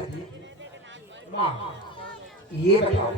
बेटा जी, माँ ये बताओ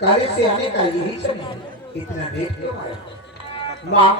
कार्य से आने का यही समय इतना देर क्यों आया? माँ,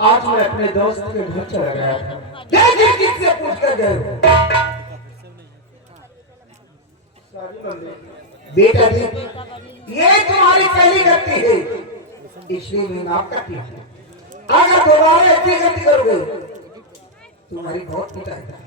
आज मैं अपने दोस्त के घर चला गया था। लेकिन किससे पूछ कर गए हो? बेटा जी, ये तुम्हारी पहली गलती है, इसलिए मैं माफ करती हूँ। अगर दोबारा ऐसी गलती करोगे तुम्हारी बहुत पिटाई है,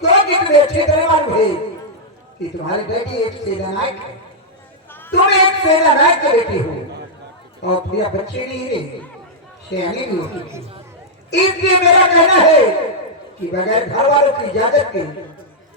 क्योंकि तुम्हें अच्छी तरह मालूम है कि तुम्हारी बेटी एक सेनानायक है, तुम एक सेनानायक की बेटी हो और पूरा बच्चे नहीं रहे, सियानी भी होती। इसलिए मेरा कहना है कि बगैर घर वालों की इजाजत के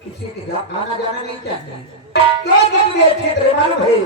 किसी के आना जाना नहीं चाहिए, क्योंकि तुम्हें अच्छी तरह मालूम है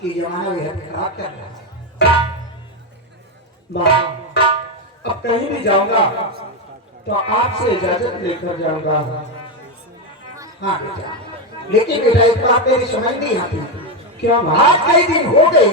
कि जमाना बेहद खराब चल रहा है। माँ, अब कहीं भी जाऊंगा तो आपसे इजाजत लेकर जाऊंगा। हाँ बेटा, लेकिन बेटा एक बात मेरी समझ नहीं आती। क्या माँ? आज कई दिन हो गए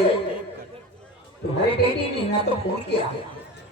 तुम्हारी बेटी ने ना तो फोन किया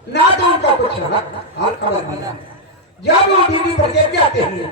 ना तो उनका कुछ हाल खबर मिला। जब वो ड्यूटी पर चले जाते हैं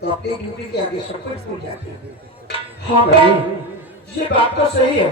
तो अपनी ड्यूटी के आगे सब कुछ भूल जाते हैं। हाँ भाई, ये बात तो सही है।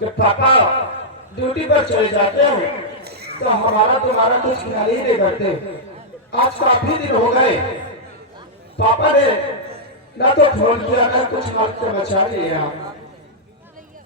जब पापा ड्यूटी पर चले जाते हैं तो हमारा तुम्हारा कुछ ख्याल ही नहीं करते। आज काफी दिन हो गए, पापा ने ना तो फोन किया ना कुछ हाल समाचार लिया।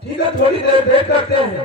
ठीक है, थोड़ी देर वेट करते हैं,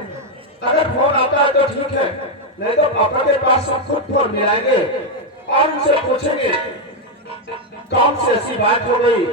अगर फोन आता है तो ठीक है, नहीं तो पापा के पास हम खुद फोन मिलाएंगे और उनसे पूछेंगे कौन सी ऐसी बात हो गई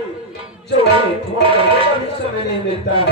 जो उन्हें फोन करने का भी समय नहीं मिलता है।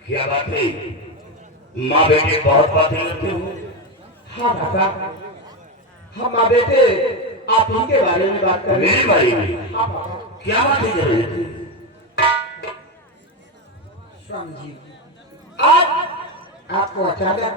क्या बात है? माँ बेटे बहुत बातें करते हो। हाँ पापा, हम माँ बेटे आप ही के बारे में बात कर रहे मेरे हैं। बारे में हाँ पापा। क्या बातें कर रहे थे? स्वामी जी, आज आपको अचानक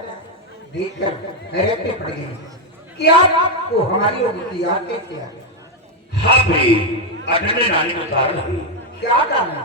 देखकर हैरत में पड़ गई कि आपको हमारी लोगों की याद कैसे आ गई? हाँ भाई, अटने नानी को कारण है। क्या कारण?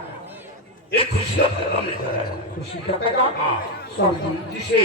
एक खुशी का पैगाम लेकर आया हूँ। खुशी का पैगाम? हाँ, स्वामी जी, जिसे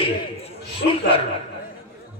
सुनकर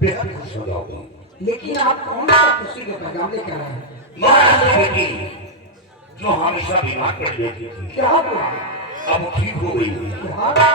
बेहद खुश हो जाओगे। लेकिन आप कौन सा खुशी का पैगाम लेकर आए हैं? महाराज की बेटी जो हमेशा बीमार पड़ जाती थी, क्या हुआ? अब वो ठीक हो गई है। क्या?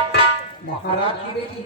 महाराज की बेटी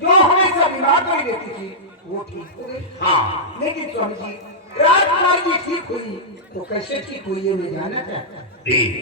जो हमेशा बीमार पड़ी रहती थी वो ठीक हो गई? हाँ, लेकिन स्वामी जी, राजकुमार जी ठीक हुई तो कैसे ठीक हुई ये मैं जानना चाहता हूँ। देख,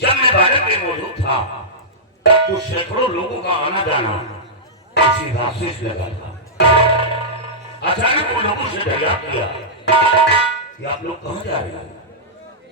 जब मैं भारत में मौजूद था तो सैकड़ों लोगों का आना जाना उसी रास्ते से लगा था। अचानक उन लोगों से दरियाफ्त किया कि आप लोग कहाँ जा रहे हैं?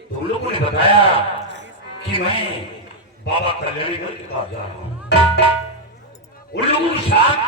तो उन लोगों ने बताया कि मैं बाबा कल्याणीगढ़ के पास जा रहा हूँ। उन लोगों के साथ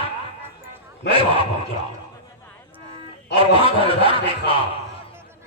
मैं वहां पहुंचा और वहां का नजारा देखा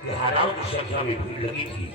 कि हजारों की संख्या में भीड़ लगी थी।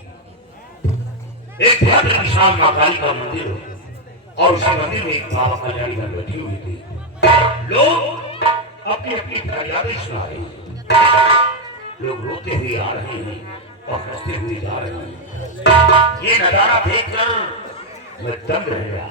एक भव्य विशाल मां काली का मंदिर और उस मंदिर में एक बाबा कल्याणीगढ़ बैठी हुई थी। लोग अपनी अपनी फरियादें सुना रहे हैं, लोग रोते हुए आ रहे हैं और हंसते हुए जा रहे हैं। ये नजारा देखकर मैं दंग रह गया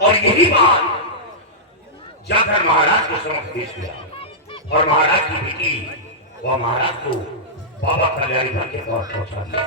और यही बात जाकर महाराज के समक्ष पेश किया और महाराज की बेटी व महाराज को बाबा कल्याणीगढ़ के पास पहुंचा दिया।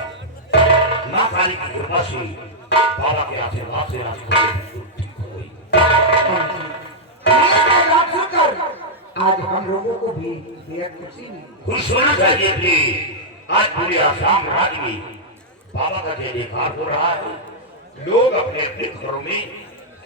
माँ काली की कृपा से बाबा के आशीर्वाद से राजकुमारी ठीक हो गई। ये पैगाम सुनकर आज हम लोगों को भी बेहद खुशी मिली। खुश होना चाहिए कि आज पूरे आसाम राज्य में बाबा का जय जयकार हो रहा है। लोग अपने अपने घरों में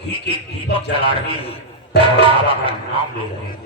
घी के दीपक जला रहे हैं और बाबा का नाम ले रहे हैं।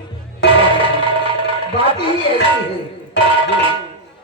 बात ही ऐसी है जो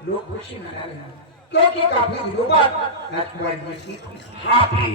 लोग खुशी मना रहे हैं, क्योंकि काफी दिनों बाद राजकुमारी जी ठीक हुई। हाँ भी,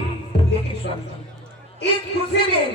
लेकिन स्वामी जी, इस खुशी में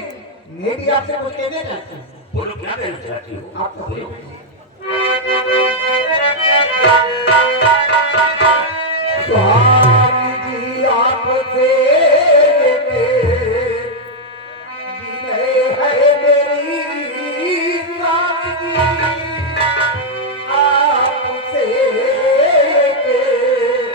मैं भी आपसे कुछ कहना चाहता हूँ। बोलो क्या कहना चाहती हो? आप तो बोलो। स्वामी जी आपसे विनय है मेरी सादगी, आपसे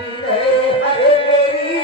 विनय है मेरी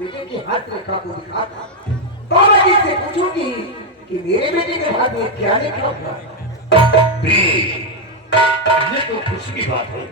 बेटे के हाथ रेखा को दिखाता, बाबा जी से पूछूंगी कि मेरे बेटे के हाथ में क्या लिखा हुआ है। ये तो खुशी की बात है।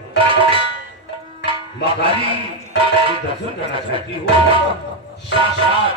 माँ काली के दर्शन करना चाहती हो, साक्षात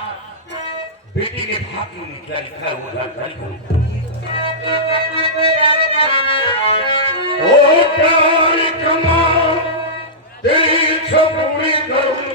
बेटे के भाग्य में क्या लिखा है वो जानकारी हो। ओ प्यार कमा तेरी छपूरी करूं,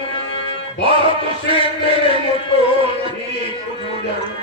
बात से तेरे मुझको नहीं कुछ डरूं,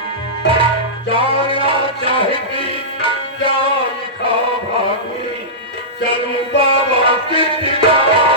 जानना चाहती क्या लिखा भागी, चलूं बाबा की करूं।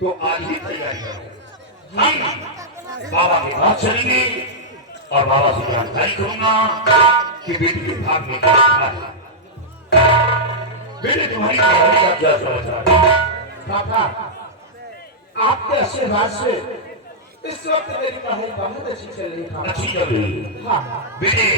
तो आज ही तैयारी करो, हम बाबा के पास चलेंगे और बाबा से जानकारी करूंगा कि बेटी के भाग में क्या है। बेटे तुम्हारी तैयारी का क्या समाचार है? पापा, आपके आशीर्वाद से इस वक्त मेरी पढ़ाई बहुत अच्छी चल रही है। अच्छी चल रही। हाँ बेटे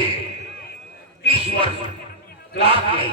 इस वर्ष क्लास में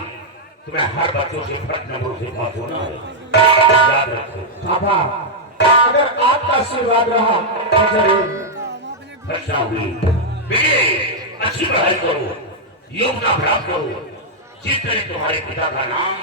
तुम्हें हर बच्चों से फर्स्ट नंबर से पास होना है, याद रखो। पापा, अगर आपका आशीर्वाद रहा तो जरूर। अच्छा हुई बेटे, अच्छी पढ़ाई करो, योग्यता प्राप्त करो। जिस तरह तुम्हारे पिता का नाम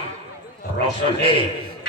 रोशन है,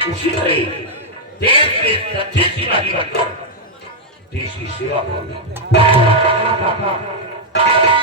उसी तरह देश के सच्चे सिपाही बनकर देश की सेवा करो। पापा,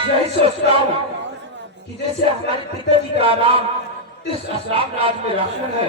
यही सोचता हूँ कि जैसे हमारे पिताजी का नाम इस असराम राज में रोशन है,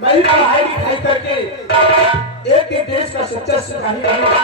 मैं भी पढ़ाई लिखाई करके एक देश का सच्चा सिपाही बनूंगा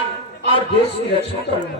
और देश की रक्षा करूंगा।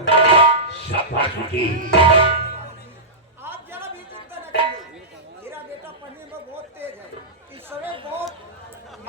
शाबाश बेटी। आप जरा भी चिंता न करिए, मेरा बेटा पढ़ने में बहुत तेज है, इस समय बहुत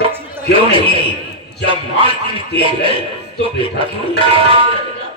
अच्छी तरह। क्यों नहीं, जब माँ इतनी तेज है तो बेटा क्यों नहीं रहेगा?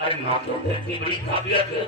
अरे माँ तो इतनी बड़ी काबिलियत है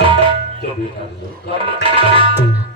तो बेटा जरूर कर लेगा।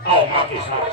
आओ माँ के साथ।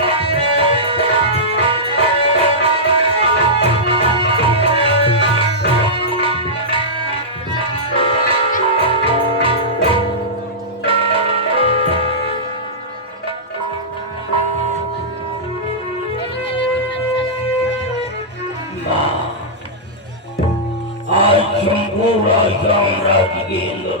आज शंभू राजा राज्य के अंदर